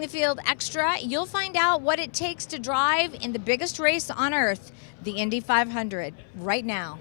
Running the Field Extra, you'll find out what it takes to drive in the biggest race on earth, the Indy 500, right now.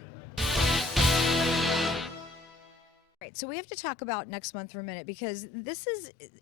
Right, so we have to talk about next month for a minute, because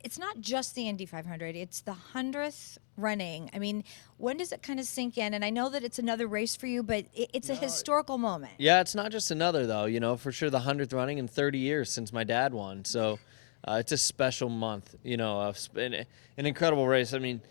it's not just the Indy 500, it's the 100th running. I mean, when does it kind of sink in? And I know that it's another race for you, but it's a historical moment. Yeah, it's not just another, though. You know, for sure the 100th running in 30 years since my dad won. So it's a special month, you know, an incredible race. I mean,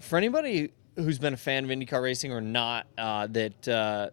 for anybody who's been a fan of IndyCar racing or not, that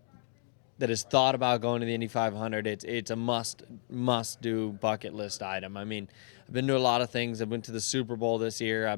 has thought about going to the Indy 500, it's a must do bucket list item. I mean, I've been to a lot of things. I went to the Super Bowl this year.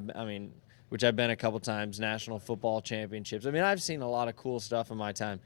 Which I've been a couple times, National Football Championships. I mean, I've seen a lot of cool stuff in my time,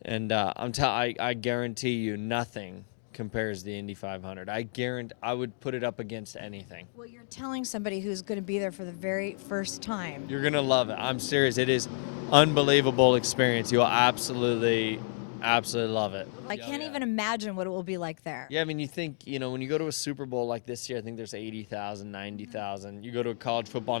and I guarantee you nothing compares to the Indy 500. I would put it up against anything. Well, you're telling somebody who's going to be there for the very first time. You're gonna love it. I'm serious. It is unbelievable experience. You'll absolutely love it. I can't even imagine what it will be like there. Yeah, I mean, you think, you know, when you go to a Super Bowl like this year, I think there's 80,000, 90,000. You go to a college football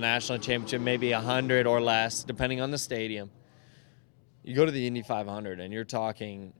national championship, maybe 100 or less, depending on the stadium. You go to the Indy 500, and you're talking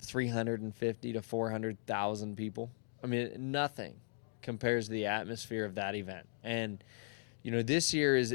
350 to 400,000 people. I mean, nothing compares to the atmosphere of that event. And you know, this year is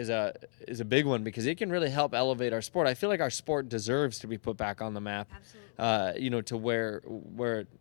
a big one, because it can really help elevate our sport. I feel like our sport deserves to be put back on the map. Absolutely. You know, to where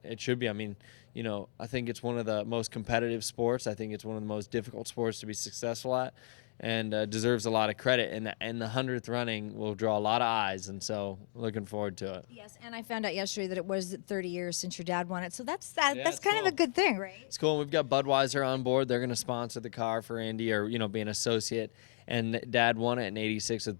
it should be. I mean, you know, I think it's one of the most competitive sports. I think it's one of the most difficult sports to be successful at, and deserves a lot of credit. And the 100th running will draw a lot of eyes, and so looking forward to it. Yes, and I found out yesterday that it was 30 years since your dad won it, so that's kind cool. Of a good thing, right? It's cool. We've got Budweiser on board. They're going to sponsor the car for Indy, or, you know, be an associate. And Dad won it in '86 with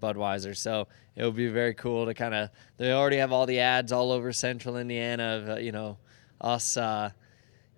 Budweiser, so it will be very cool to kind of. They already have all the ads all over Central Indiana of you know, us.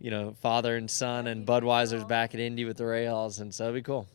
You know, father and son, and Budweiser's back at Indy with the Rahals, and so it'll be cool.